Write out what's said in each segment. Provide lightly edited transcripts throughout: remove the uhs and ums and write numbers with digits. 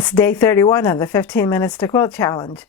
It's day 31 of the 15 Minutes to Quilt Challenge.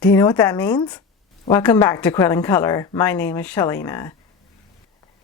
Do you know what that means? Welcome back to Quilt in Color. My name is Shelina.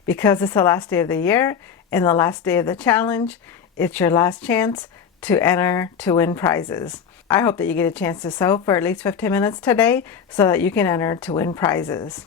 Because it's the last day of the year and the last day of the challenge, it's your last chance to enter to win prizes. I hope that you get a chance to sew for at least 15 minutes today so that you can enter to win prizes.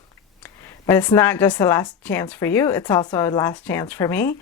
But it's not just the last chance for you, it's also a last chance for me.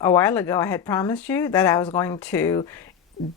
A while ago I had promised you that I was going to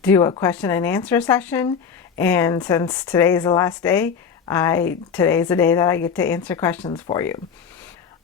do a question and answer session, and since today is the last day, today is the day that I get to answer questions for you.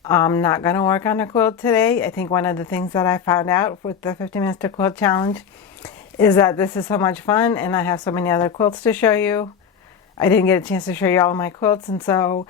I'm not going to work on a quilt today. I think one of the things that I found out with the 15 Minutes to Quilt Challenge is that this is so much fun and I have so many other quilts to show you. I didn't get a chance to show you all of my quilts, and so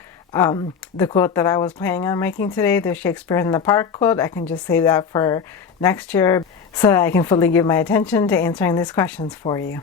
the quilt that I was planning on making today, the Shakespeare in the Park quilt, I can just save that for next year so that I can fully give my attention to answering these questions for you.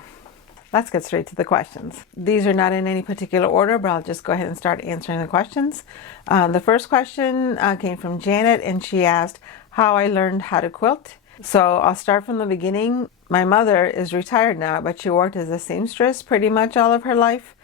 Let's get straight to the questions. These are not in any particular order, but I'll just go ahead and start answering the questions. The first question came from Janet, and she asked how I learned how to quilt. So I'll start from the beginning. My mother is retired now, but she worked as a seamstress pretty much all of her life.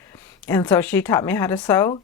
And so she taught me how to sew.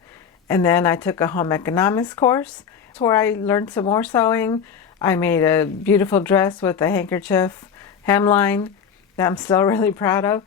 And then I took a home economics course. That's where I learned some more sewing. I made a beautiful dress with a handkerchief hemline that I'm still really proud of.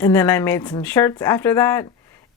And then I made some shirts after that.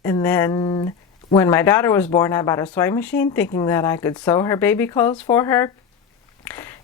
And then when my daughter was born, I bought a sewing machine thinking that I could sew her baby clothes for her.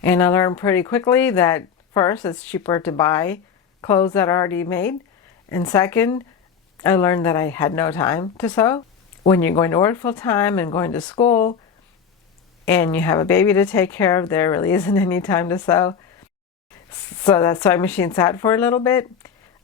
And I learned pretty quickly that first, it's cheaper to buy clothes that are already made. And second, I learned that I had no time to sew. When you're going to work full time and going to school and you have a baby to take care of, there really isn't any time to sew. So that sewing machine sat for a little bit.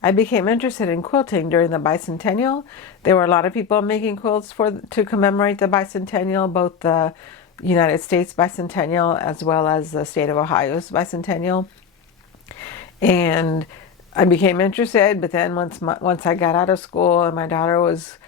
I became interested in quilting during the bicentennial. There were a lot of people making quilts to commemorate the bicentennial, both the United States bicentennial as well as the state of Ohio's bicentennial. And I became interested, but then once I got out of school and my daughter was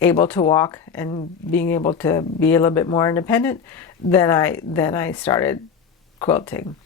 able to walk and being able to be a little bit more independent, then I started quilting.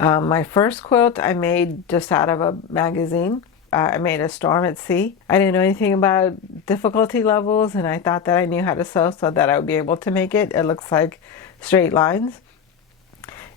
My first quilt I made just out of a magazine. I made a Storm at Sea. I didn't know anything about difficulty levels, and I thought that I knew how to sew so that I would be able to make it. It looks like straight lines.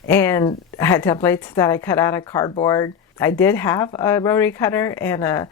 And I had templates that I cut out of cardboard. I did have a rotary cutter and a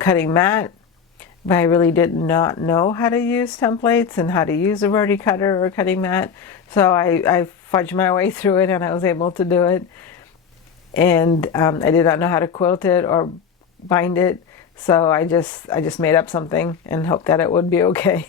cutting mat, but I really did not know how to use templates and how to use a rotary cutter or cutting mat. So I fudged my way through it and I was able to do it. And I did not know how to quilt it or bind it. So I just made up something and hoped that it would be okay.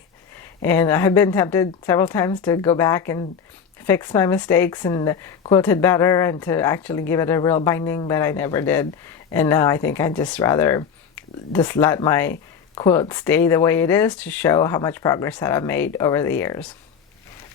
And I have been tempted several times to go back and fix my mistakes and quilt it better and to actually give it a real binding, but I never did. And now I think I'd just rather just let my quilt stay the way it is to show how much progress that I've made over the years.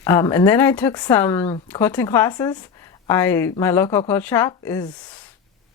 And then I took some quilting classes. My local quilt shop is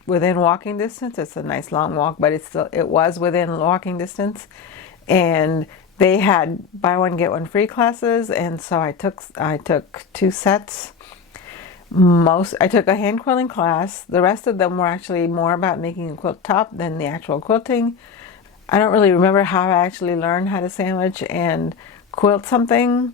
within walking distance. It's a nice long walk, but it was within walking distance. And they had buy one get one free classes, and so I took 2 sets. I took a hand quilting class. The rest of them were actually more about making a quilt top than the actual quilting. I don't really remember how I actually learned how to sandwich and quilt something,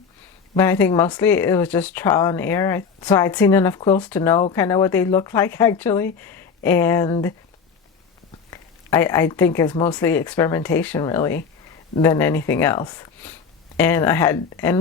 but I think mostly it was just trial and error. So I'd seen enough quilts to know kind of what they look like actually, and I think it's mostly experimentation really than anything else. And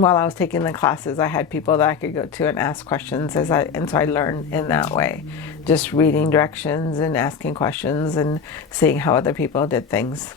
while I was taking the classes, I had people that I could go to and ask questions and so I learned in that way, just reading directions and asking questions and seeing how other people did things.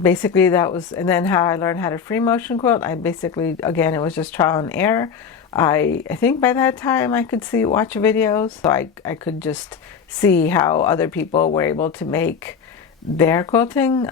Basically and then how I learned how to free motion quilt. Again, it was just trial and error. I think by that time I could watch videos, so I could just see how other people were able to make their quilting.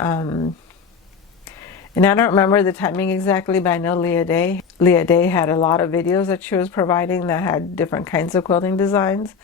And I don't remember the timing exactly, but I know Leah Day had a lot of videos that she was providing that had different kinds of quilting designs.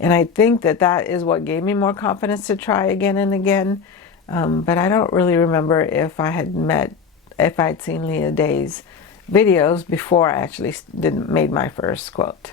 And I think that is what gave me more confidence to try again and again. But I don't really remember if I'd seen Leah Day's videos before I actually made my first quilt,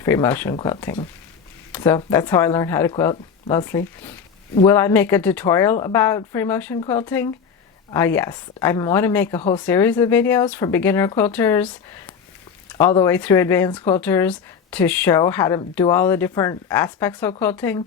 free motion quilting. So that's how I learned how to quilt, mostly. Will I make a tutorial about free motion quilting? Yes, I want to make a whole series of videos for beginner quilters all the way through advanced quilters to show how to do all the different aspects of quilting.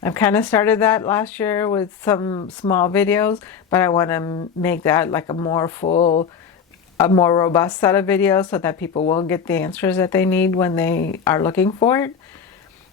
I've kind of started that last year with some small videos, but I want to make that like a more robust set of videos so that people will get the answers that they need when they are looking for it.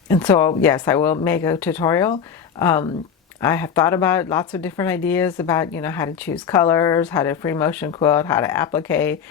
And so, yes, I will make a tutorial. I have thought about lots of different ideas about, how to choose colors, how to free motion quilt, how to applique,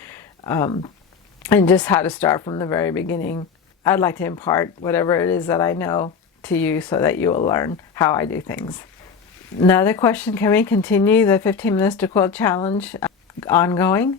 and just how to start from the very beginning. I'd like to impart whatever it is that I know to you so that you will learn how I do things. Another question, can we continue the 15 minutes to quilt challenge ongoing?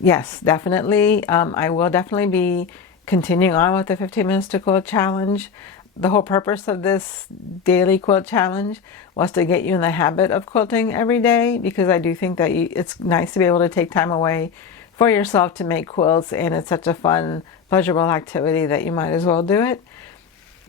Yes, definitely. I will definitely be continuing on with the 15 minutes to quilt challenge. The whole purpose of this daily quilt challenge was to get you in the habit of quilting every day, because I do think that it's nice to be able to take time away for yourself to make quilts, and it's such a fun, pleasurable activity that you might as well do it.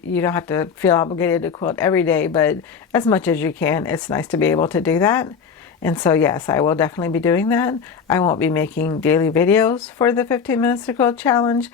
You don't have to feel obligated to quilt every day, but as much as you can, it's nice to be able to do that. And so yes, I will definitely be doing that. I won't be making daily videos for the 15 minutes to quilt challenge.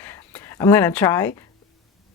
I'm going to try.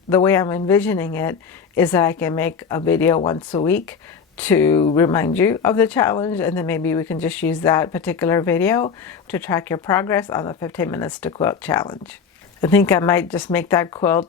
The way I'm envisioning it is that I can make a video once a week to remind you of the challenge, and then maybe we can just use that particular video to track your progress on the 15 minutes to quilt challenge. I think I might just make those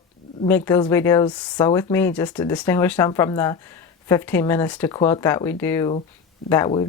videos sew with me, just to distinguish them from the 15 minutes to quilt that we've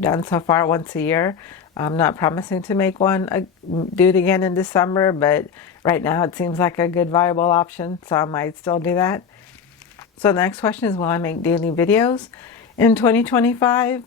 done so far once a year. I'm not promising to make one, do it again in December, but right now it seems like a good viable option, so I might still do that. So the next question is, will I make daily videos in 2025?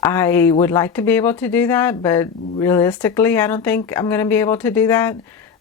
I would like to be able to do that, but realistically, I don't think I'm going to be able to do that.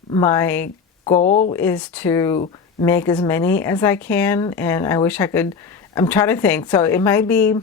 My goal is to make as many as I can, and I wish I could. I'm trying to think. So it might be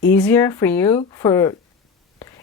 easier for you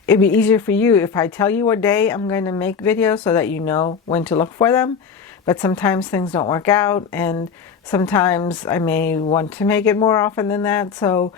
it'd be easier for you if I tell you what day I'm going to make videos so that you know when to look for them. But sometimes things don't work out, and sometimes I may want to make it more often than that. So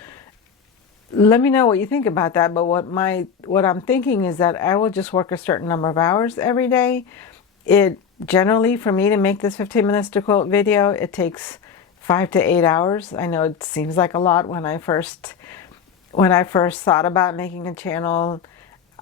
let me know what you think about that. But what I'm thinking is that I will just work a certain number of hours every day. It generally, for me to make this 15 minutes to quilt video, it takes 5 to 8 hours. I know it seems like a lot. When I first thought about making a channel,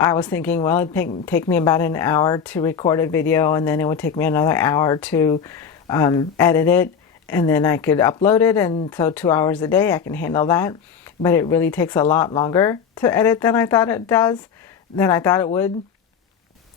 I was thinking, well, it'd take me about an hour to record a video, and then it would take me another hour to edit it, and then I could upload it, and so 2 hours a day I can handle that. But it really takes a lot longer to edit than I thought it would.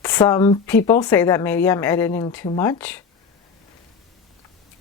Some people say that maybe I'm editing too much,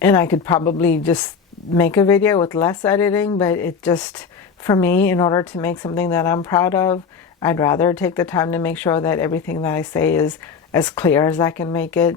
and I could probably just make a video with less editing, but it just, for me, in order to make something that I'm proud of, I'd rather take the time to make sure that everything that I say is as clear as I can make it,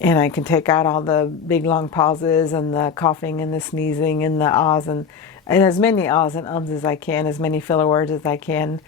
and I can take out all the big long pauses and the coughing and the sneezing and the ahs and as many ahs and ums as I can, as many filler words as I can,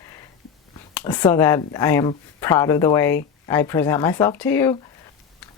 so that I am proud of the way I present myself to you.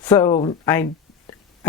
So I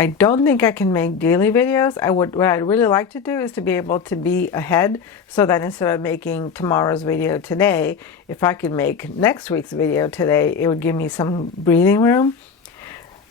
don't think I can make daily videos. What I'd really like to do is to be able to be ahead, so that instead of making tomorrow's video today, if I could make next week's video today, it would give me some breathing room,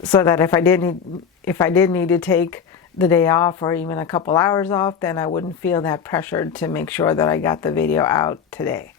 so that if I did need to take the day off or even a couple hours off, then I wouldn't feel that pressured to make sure that I got the video out today.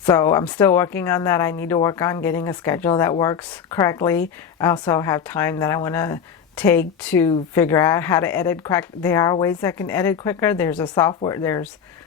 So I'm still working on that. I need to work on getting a schedule that works correctly. I also have time that I want to take to figure out how to edit There are ways I can edit quicker. There's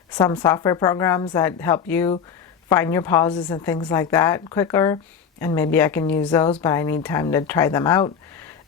some software programs that help you find your pauses and things like that quicker, and maybe I can use those, but I need time to try them out.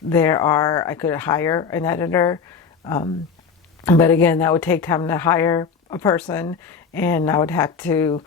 I could hire an editor, but again, that would take time to hire a person, and I would have to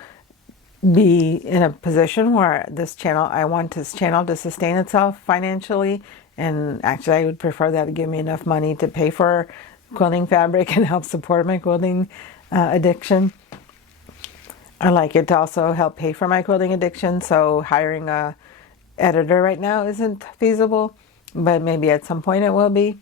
be in a position where I want this channel to sustain itself financially, and actually I would prefer that to give me enough money to pay for quilting fabric and help support my quilting addiction. I like it to also help pay for my quilting addiction, so hiring a editor right now isn't feasible, but maybe at some point it will be.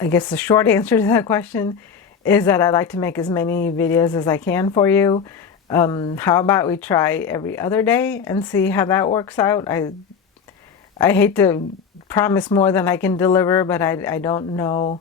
I guess the short answer to that question is that I like to make as many videos as I can for you. How about we try every other day and see how that works out? I hate to promise more than I can deliver, but I don't know.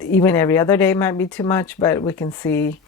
Even every other day might be too much, but we can see.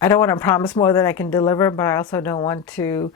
I don't want to promise more than I can deliver, but I also don't want to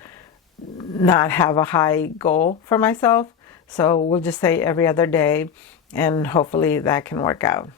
not have a high goal for myself. So we'll just say every other day, and hopefully that can work out.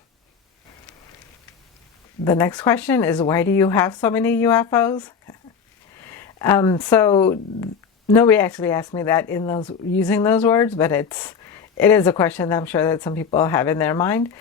The next question is, why do you have so many UFOs? So nobody actually asked me that in those using those words, but it is a question that I'm sure that some people have in their mind.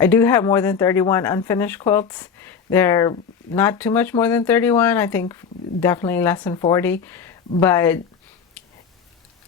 I do have more than 31 unfinished quilts. They're not too much more than 31. I think definitely less than 40. But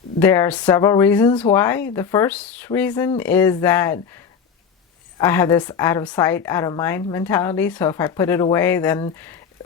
there are several reasons why. The first reason is that I have this out of sight, out of mind mentality. So if I put it away, then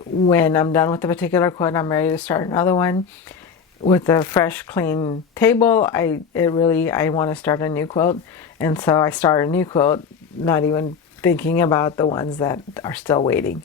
when I'm done with a particular quilt, I'm ready to start another one. With a fresh, clean table, I want to start a new quilt. And so I start a new quilt, not even thinking about the ones that are still waiting.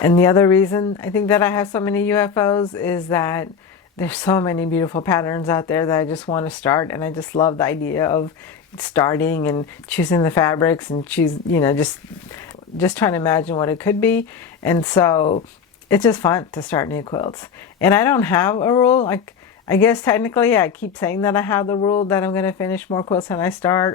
And the other reason I think that I have so many UFOs is that there's so many beautiful patterns out there that I just want to start, and I just love the idea of starting and choosing the fabrics and just trying to imagine what it could be. And so it's just fun to start new quilts. And I don't have a rule. Like, I guess technically I keep saying that I have the rule that I'm going to finish more quilts than I start,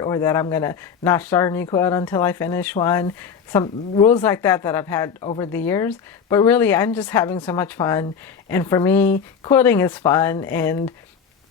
or that I'm going to not start a new quilt until I finish one. Some rules like that I've had over the years. But really, I'm just having so much fun. And for me, quilting is fun. And,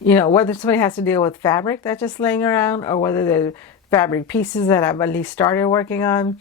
whether somebody has to deal with fabric that's just laying around, or whether the fabric pieces that I've at least started working on,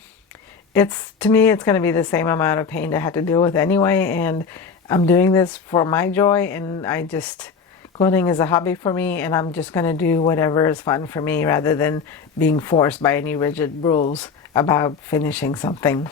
to me, it's going to be the same amount of pain to have to deal with anyway. And I'm doing this for my joy, and quilting is a hobby for me, and I'm just going to do whatever is fun for me rather than being forced by any rigid rules about finishing something.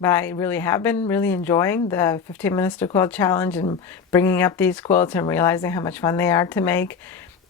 But I really have been really enjoying the 15 Minutes to Quilt Challenge and bringing up these quilts and realizing how much fun they are to make.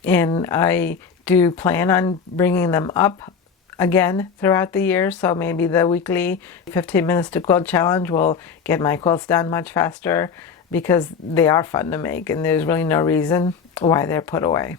And I do plan on bringing them up again throughout the year. So maybe the weekly 15 Minutes to Quilt Challenge will get my quilts done much faster, because they are fun to make and there's really no reason why they're put away.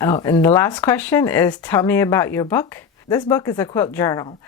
Oh, and the last question is, tell me about your book. This book is a quilt journal.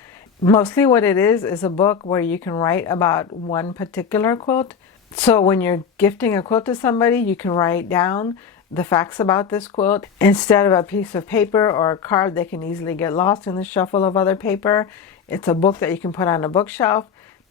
Mostly what it is a book where you can write about one particular quilt. So when you're gifting a quilt to somebody, you can write down the facts about this quilt. Instead of a piece of paper or a card that can easily get lost in the shuffle of other paper, it's a book that you can put on a bookshelf.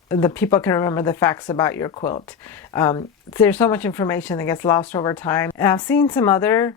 The people can remember the facts about your quilt. There's so much information that gets lost over time. And I've seen some other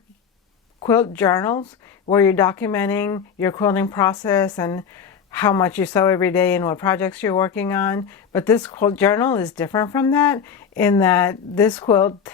quilt journals where you're documenting your quilting process and how much you sew every day and what projects you're working on. But this quilt journal is different from that, in that this quilt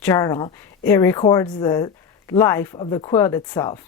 journal, it records the life of the quilt itself,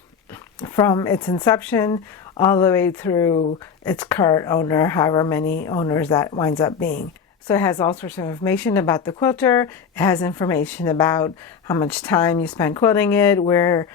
from its inception all the way through its current owner, however many owners that winds up being. So it has all sorts of information about the quilter. It has information about how much time you spent quilting it, where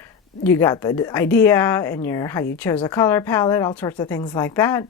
you got the idea, and how you chose a color palette, all sorts of things like that.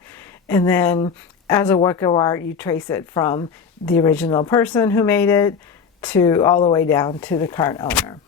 And then as a work of art, you trace it from the original person who made it to all the way down to the current owner.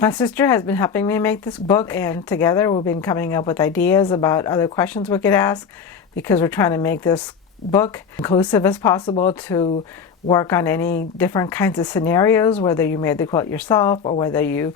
My sister has been helping me make this book, and together we've been coming up with ideas about other questions we could ask, because we're trying to make this book inclusive as possible to work on any different kinds of scenarios, whether you made the quilt yourself or whether you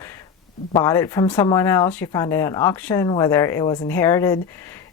bought it from someone else, you found it at an auction, whether it was inherited.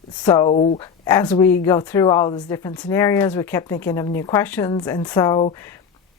So as we go through all these different scenarios, we kept thinking of new questions, and so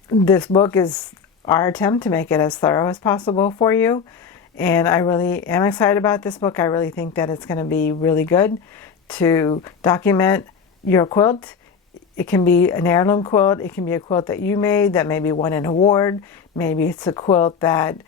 this book is our attempt to make it as thorough as possible for you. And I really am excited about this book. I really think that it's going to be really good to document your quilt. It can be an heirloom quilt. It can be a quilt that you made that maybe won an award. Maybe it's a quilt that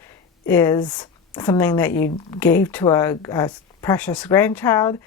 is something that you gave to a precious grandchild.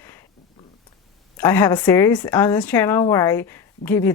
I have a series on this channel where I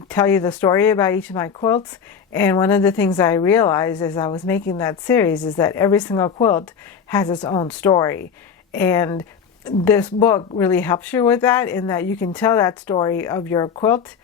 tell you the story about each of my quilts. And one of the things I realized as I was making that series is that every single quilt has its own story. And this book really helps you with that, in that you can tell that story of your quilt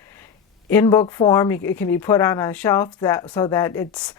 in book form. It can be put on a shelf so that it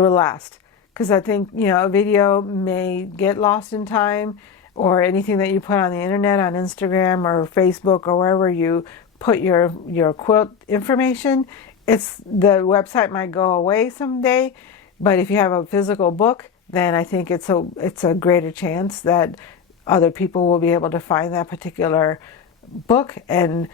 will last. Because I think, a video may get lost in time, or anything that you put on the internet, on Instagram or Facebook or wherever you put your quilt information. The website might go away someday, but if you have a physical book, then I think it's a greater chance that other people will be able to find that particular book and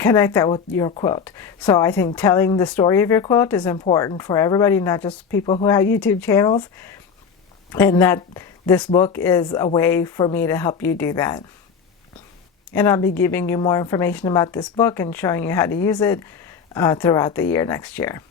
connect that with your quilt. So I think telling the story of your quilt is important for everybody, not just people who have YouTube channels, and that this book is a way for me to help you do that. And I'll be giving you more information about this book and showing you how to use it throughout the year next year.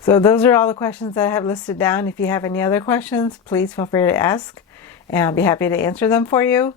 So those are all the questions that I have listed down. If you have any other questions, please feel free to ask, and I'll be happy to answer them for you.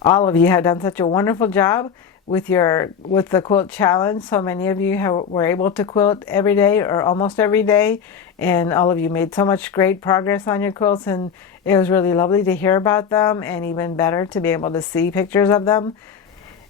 All of you have done such a wonderful job with the quilt challenge. So many of you were able to quilt every day or almost every day, and all of you made so much great progress on your quilts, and it was really lovely to hear about them, and even better to be able to see pictures of them.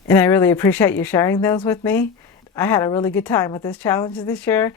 And I really appreciate you sharing those with me. I had a really good time with this challenge this year,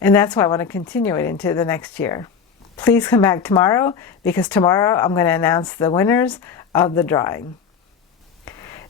and that's why I want to continue it into the next year. Please come back tomorrow, because tomorrow I'm going to announce the winners of the drawing.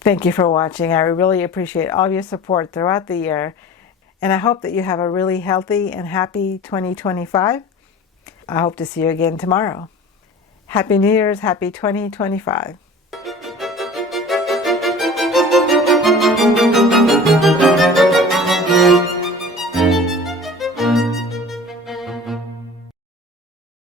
Thank you for watching. I really appreciate all your support throughout the year, and I hope that you have a really healthy and happy 2025. I hope to see you again tomorrow. Happy New Year's, happy 2025.